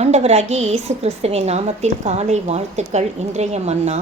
ஆண்டவராகிய இயேசு கிறிஸ்துவின் நாமத்தில் காலை வாழ்த்துக்கள். இன்றைய மன்னா,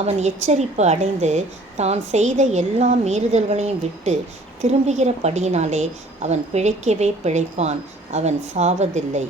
அவன் எச்சரிப்பு அடைந்து தான் செய்த எல்லா மீறுதல்களையும் விட்டு திரும்புகிறபடியினாலே அவன் பிழைக்கவே பிழைப்பான், அவன் சாவதில்லை.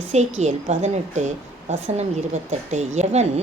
எசேக்கியேல் 18:28. எவன்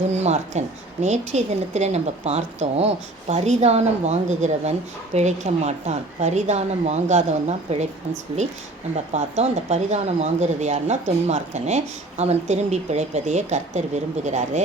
துன்மார்க்கன்? நேற்றைய தினத்தில் நம்ம பார்த்தோம், பரிதானம் வாங்குகிறவன் பிழைக்க மாட்டான், பரிதானம் வாங்காதவன் தான் பிழைப்பான்னு சொல்லி நம்ம பார்த்தோம். அந்த பரிதானம் வாங்குறது யாருன்னா துன்மார்க்கனு. அவன் திரும்பி பிழைப்பதையே கர்த்தர் விரும்புகிறாரு,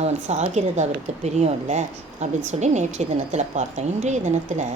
அவன் சாகிறது அவருக்கு பிரியம் இல்லை அப்படின்னு சொல்லி நேற்றைய தினத்தில் பார்த்தோம். இன்றைய தினத்தில்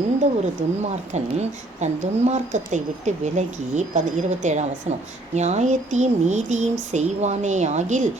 எந்த ஒரு துன்மார்க்கன் தன் துன்மார்க்கத்தை விட்டு விலகி 27ஆம் வசனம், நியாயத்தையும் நீதியும் செய்வானே ஆகில்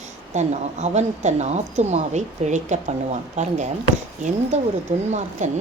அவன் தன் ஆத்துமாவை பிழைக்க பண்ணுவான். பாருங்க, எந்த ஒரு துன்மார்க்கன்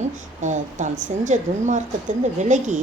தான் செஞ்ச துன்மார்க்கத்திலிருந்து விலகி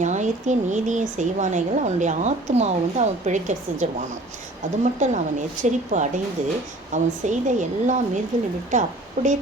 நியாயத்தையும் நீதியும் செய்வானைகள் அவனுடைய ஆத்துமாவை அவன் பிழைக்க செஞ்சிருவானான். அது மட்டும் இல்லை, அவன் எச்சரிப்பு அடைந்து அவன் செய்த எல்லா மீறுதலையும் விட்டு அப்படியே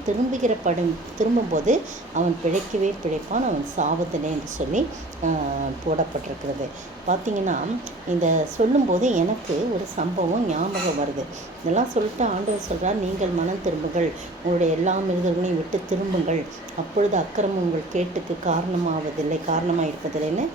திரும்பும்போது அவன் பிழைக்கவே பிழைப்பான், அவன் சாவதில்லை என்று சொல்லி போடப்பட்டிருக்கிறது. பார்த்திங்கன்னா, இந்த சொல்லும்போது எனக்கு ஒரு சம்பவம் ஞாபகம் வருது. இதெல்லாம் சொல்லிட்டு ஆண்டவர் சொல்கிறார், நீங்கள் மனம் திரும்புங்கள், உங்களுடைய எல்லா மீறுதல்களையும் விட்டு திரும்புங்கள், அப்பொழுது அக்கிரமம் உங்கள் கேட்டுக்கு காரணமாக இருப்பதில்லைன்னு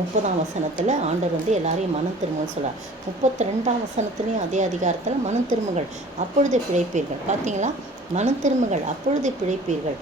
30ஆம் வசனத்தில் ஆண்டவர் எல்லாரையும் மனம் திரும்புன்னு சொல்கிறார். 32ஆம் வசனத்துலேயும் அதே அதிகாரத்தில் மனம் திரும்புங்கள் அப்பொழுது பிழைப்பீர்கள். பார்த்தீங்களா, மனம் திரும்புங்கள் அப்பொழுது பிழைப்பீர்கள்,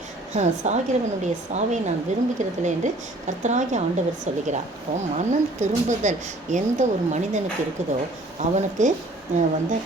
சாகிறவனுடைய சாவை நான் விரும்புகிறதில்லை என்று கர்த்தராகிய ஆண்டவர் சொல்லுகிறார். அப்போ மனம் திரும்புதல் எந்த ஒரு மனிதனுக்கு இருக்குதோ அவனுக்கு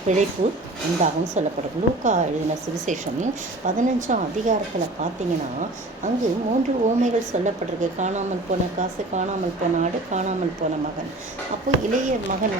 பிழைப்பு உண்டாகும் சொல்லப்படும். லூக்கா எழுதின சுவிசேஷம் 15ஆம் அதிகாரத்தில் பார்த்தீங்கன்னா, அங்கு 3 உவமைகள் சொல்லப்பட்டிருக்கு. காணாமல் போன காசு, காணாமல் போன ஆடு, காணாமல் போன மகன். அப்போது இளைய மகன்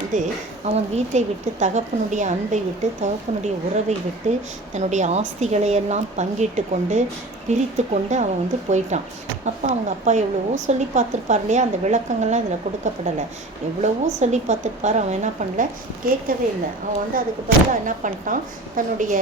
அவன் வீட்டை விட்டு, தகப்பனுடைய அன்பை விட்டு, தகப்பனுடைய உறவை விட்டு, தன்னுடைய ஆஸ்திகளை எல்லாம் பங்கிட்டு கொண்டு பிரித்து கொண்டு அவன் போயிட்டான். அப்போ அவங்க அப்பா எவ்வளவோ சொல்லி பார்த்துருப்பார் இல்லையா, அந்த விளக்கங்கள்லாம் இதில் கொடுக்கப்படலை. எவ்வளவோ சொல்லி பார்த்துருப்பார், அவன் என்ன பண்ணல, கேட்கவே இல்லை. அவன் அதுக்கு பதிலாக என்ன பண்ணிட்டான், தன்னுடைய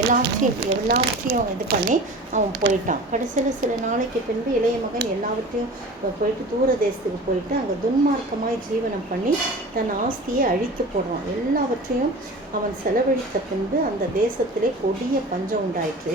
எல்லாவற்றையும் இது பண்ணி அவன் போயிட்டான். கடைசியில் சில நாளைக்கு பின்பு இளைய மகன் எல்லாவற்றையும் போயிட்டு தூர தேசத்துக்கு போயிட்டு அங்கே துன்மார்க்கமாய் ஜீவனம் பண்ணி தன் ஆஸ்தியை அழித்து போடுறான். எல்லாவற்றையும் அவன் செலவழித்த பின்பு அந்த தேசத்திலே கொடிய பஞ்சம் உண்டாயிற்று.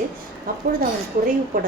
அப்பொழுது அவன் குறைவுபட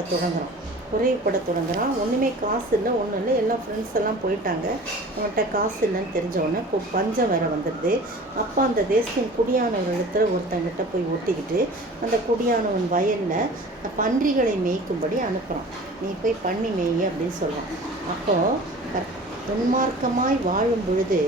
தொடங்குறான். ஒன்றுமே காசு இல்லை, ஒன்றும் இல்லை, எல்லாம் ஃப்ரெண்ட்ஸ் எல்லாம் போயிட்டாங்க, அவன்கிட்ட காசு இல்லைன்னு தெரிஞ்சவொடனே பஞ்சம் வேற வந்துடுது. அப்போ அந்த தேசத்தின் குடியானவர்களிடத்தில் ஒருத்தங்கிட்ட போய் ஒட்டிக்கிட்டு அந்த குடியானவன் வயலில் பன்றிகளை மேய்க்கும்படி அனுப்புகிறான். நீ போய் பண்ணி மேய் அப்படின்னு சொல்கிறான். அப்போது துன்மார்க்கமாய் வாழும் பொழுது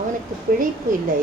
அவனுக்கு பிழைப்பு இல்லை,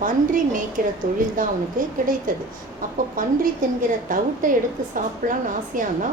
பன்றி மேய்க்கிற தொழில் தான் அவனுக்கு கிடைத்தது. அப்போ பன்றி தின்கிற தவிட்டை எடுத்து சாப்பிடலான்னு ஆசையானா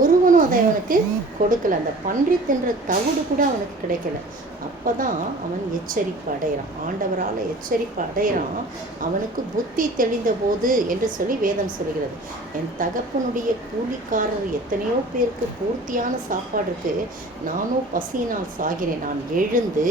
ஒருவனும் அதை அவனுக்கு கொடுக்கல. அந்த பன்றி தின்ற தவிடு கூட அவனுக்கு கிடைக்கல. அப்போ தான் அவன் எச்சரிப்பு அடைகிறான், ஆண்டவரால் எச்சரிப்பு அடைகிறான். அவனுக்கு புத்தி தெளிந்த போது என்று சொல்லி வேதம் சொல்கிறது. என் தகப்பனுடைய கூலிக்காரர் எத்தனையோ பேருக்கு பூர்த்தியான சாப்பாடு இருக்குது, நானும் பசியினால் சாகிறேன், நான் எழுந்து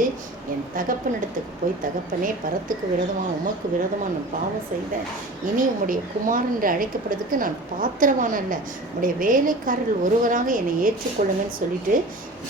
என் தகப்பனிடத்துக்கு போய், தகப்பனே, பரத்துக்கு விரோதமாக உமக்கு விரோதமாக நான் பாவம் செய்தேன், இனி உம்முடைய குமாரன் என்று அழைக்கப்படுறதுக்கு நான் பாத்திரவான் அல்ல, உம்முடைய வேலைக்காரர்கள் ஒருவராக என்னை ஏற்றுக்கொள்ளுங்கன்னு சொல்லிட்டு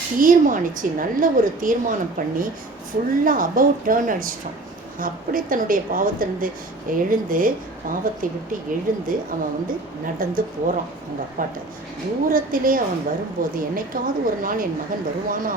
தீர்மானித்து, நல்ல ஒரு தீர்மானம் பண்ணி ஃபுல்லாக அபவுட் டர்ன் அடிச்சிட்டான். அப்படி தன்னுடைய பாவத்திலிருந்து எழுந்து, பாவத்தை விட்டு எழுந்து அவன் நடந்து போகிறான் அவங்க அப்பாட்ட. தூரத்திலே அவன் வரும்போது, என்னைக்காவது ஒரு நாள் என் மகன் வருவானா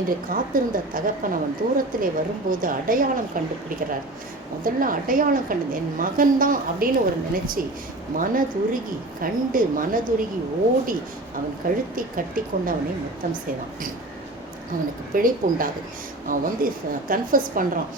என்று காத்திருந்த தகப்பன் அவன் தூரத்திலே வரும்போது அடையாளம் கண்டுபிடிக்கிறார். முதல்ல அடையாளம் கண்டு என் மகன்தான் அப்படின்னு ஒரு நினச்சி மனதுருகி ஓடி அவன் கழுத்தை கட்டி கொண்டு அவனை முத்தம் செய்தான். அவனுக்கு பிழைப்பு உண்டாகுது. அவன் கன்ஃபஸ் பண்ணுறான்,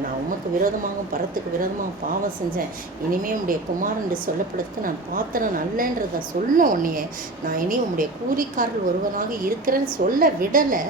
நான் உமக்கு விரோதமாகவும் பரத்துக்கு விரோதமாக பாவம் செஞ்சேன், இனிமேல் உம்முடைய குமாரன் என்று சொல்லப்படுறதுக்கு நான் பாத்திரம் அல்லன்றதை சொல்ல உடனே, நான் இனி உம்முடைய கூலிக்காரர்கள் ஒருவனாக இருக்கிறேன்னு சொல்ல விடலை.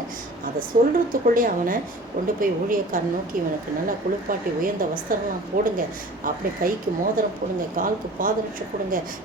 அதை சொல்கிறதுக்குள்ளே அவனை கொண்டு போய் ஊழியக்காரன் நோக்கி, இவனுக்கு நல்லா குளிப்பாட்டி உயர்ந்த வஸ்திரம்லாம் போடுங்க, அப்படி கைக்கு மோதிரம் போடுங்க, காலுக்கு பாதரட்சை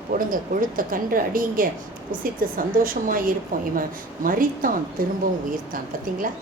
போடுங்க, கொழுத்த கன்று அடியுங்க, புசித்து சந்தோஷமாக இருப்போம். இவன் மரித்தான், திரும்பவும் உயிர்த்தான். பார்த்தீங்களா,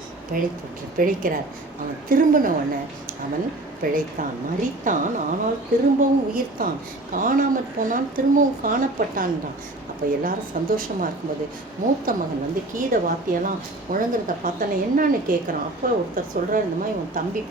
பிழைக்கிறார். அவன் திரும்பினவனை அவன் பிழைத்தான். மரித்தான், ஆனால் திரும்பவும் உயிர்த்தான். காணாமற் போனான், திரும்பவும் காணப்பட்டான்றான். அப்போ எல்லாரும் சந்தோஷமாக இருக்கும்போது மூத்த மகன் வந்து கீத வாத்தியெல்லாம் முழங்குறத பார்த்தோன்னே என்னன்னு கேட்குறான். அப்போ ஒருத்தர் சொல்கிறார், இந்த மாதிரி உன் தம்பி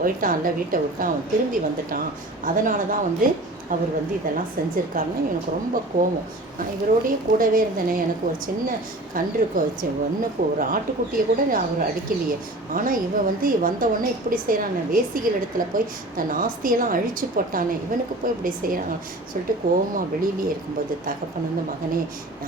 போயிட்டான்ல, வீட்டை விட்டு அவன் திரும்பி வந்துட்டான், அதனால தான் வந்து அவர் வந்து இதெல்லாம் செஞ்சுருக்காருன்னா எனக்கு ரொம்ப கோபம். நான் இவரோடையே கூடவே இருந்தேனே, எனக்கு ஒரு சின்ன கன்றுக்கு வச்சு ஒன்றுக்கு ஒரு ஆட்டுக்குட்டியை கூட அவர் அடிக்கலையே, ஆனால் இவன் வந்து வந்த உடனே இப்படி செய்கிறான், வேசிகள் இடத்துல போய் தன் ஆஸ்தியெல்லாம் அழிச்சு போட்டானே, இவனுக்கு போய் இப்படி செய்கிறாங்க சொல்லிட்டு கோபமாக வெளியிலேயே இருக்கும்போது தகப்பன் வந்து மகனே,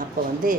அப்போ வந்து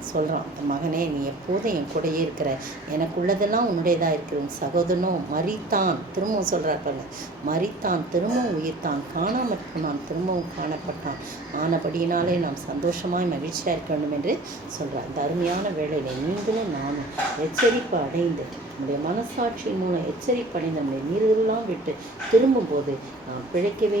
சொல்கிறான், மகனே நீ எப்போதும் என் கூடையே இருக்கிற, எனக்குள்ளதெல்லாம் உன்னுடையதாக இருக்கிற. உன் சகோதரனும் மரித்தான், திரும்பவும் சொல்கிறார் பாருங்க, மரித்தான் திரும்பவும் உயிர்த்தான், காணாமற் போனான் திரும்பவும் காணப்பட்டான், ஆனபடியினாலே நாம் சந்தோஷமாய் மகிழ்ச்சியாக இருக்க வேண்டும் என்று சொல்கிறார். இந்த அருமையான வேளையில் நீங்களும் நானும் எச்சரிப்பு அடைந்து நம்முடைய மனசாட்சி மூலம் எச்சரிப்படைந்து நம்முடைய நீரெல்லாம் விட்டு திரும்பும்போது நாம் பிழைக்கவே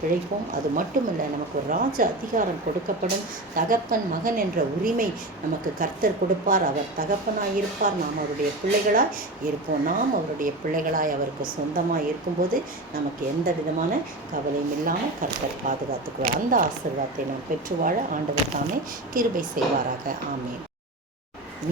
பிழைப்போம். அது மட்டுமல்ல, நமக்கு ஒரு ராஜ அதிகாரம் கொடுக்கப்படும். தகப்பன் மகன் என்ற உரிமை நமக்கு கர்த்தர் கொடுப்பார். அவர் தகப்பனாய் இருப்பார், நாம் அவருடைய பிள்ளைகளாய் இருப்போம். நாம் அவருடைய பிள்ளைகளாய் அவருக்கு சொந்தமாக இருக்கும்போது நமக்கு எந்த விதமான கவலையும் இல்லாமல் கர்த்தர் பாதுகாத்துக்குவார். அந்த ஆசீர்வாதத்தை நாம் பெற்று வாழ ஆண்டவர் தாமே கிருபை செய்வாராக. ஆமென்.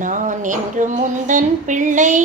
நான் என்றும் முந்தன் பிள்ளை,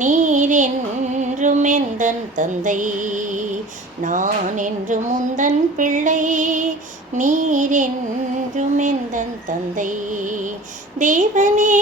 நீர் என்றும் எந்தன் தந்தை. நான் என்றும் முந்தன் பிள்ளை, நீர் என்றும் எந்தன் தந்தை. தேவனே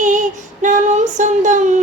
நானும் சொந்தம்,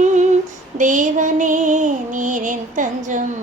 தேவனே நீர் என் தஞ்சம்.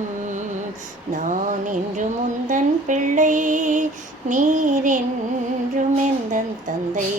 நான் என்றும் முந்தன் பிள்ளை, நீர் என்றும் எந்தன் தந்தை.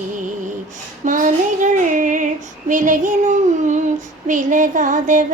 மலைகள் விலகினும் விலகாதவ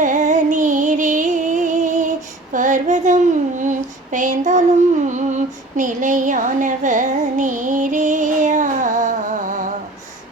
நீரே, பர்வதம் பெயர்ந்தாலும் நிலையானவ நீரே.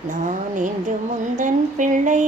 நான் என்று முந்தன் பிள்ளை,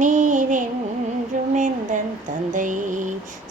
நீர் என்றும் எந்தன் தந்தை.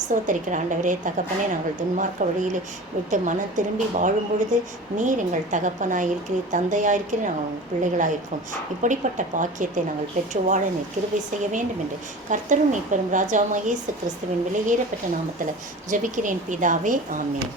ஸ்தோத்திரிக்கிற ஆண்டவரே, தகப்பனே, நாங்கள் துன்மார்க்க வழியில் விட்டு மனம் திரும்பி வாழும் பொழுது நீர் எங்கள் தகப்பனாயிருக்கிறீர், தந்தையாயிருக்கிறீர், நாங்கள் பிள்ளைகளாயிருக்கிறோம். இப்படிப்பட்ட பாக்கியத்தை நாங்கள் பெற்று வாழ நீர் கிருபை செய்ய வேண்டும் என்று கர்த்தரும் மீட்பரும் ராஜாவாகிய இயேசு கிறிஸ்துவின் விலையேறப்பட்ட நாமத்தில் ஜெபிக்கிறேன் பிதாவே, ஆமென்.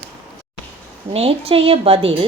நேற்றைய பதில்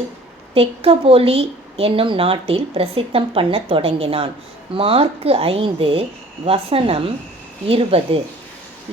தெக்கப்போலி என்னும் நாட்டில் பிரசித்தம் பண்ண தொடங்கினான். மார்க்கு 5:20.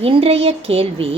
இன்றைய கேள்வி,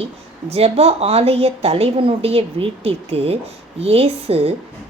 ஜெப ஆலய தலைவனுடைய வீட்டிற்கு இயேசு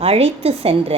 அழைத்து சென்ற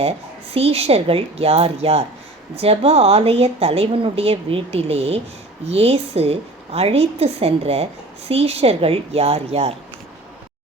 சீஷர்கள் யார் யார்? ஜெப ஆலய தலைவனுடைய வீட்டிலே இயேசு அழைத்து சென்ற சீஷர்கள் யார் யார்?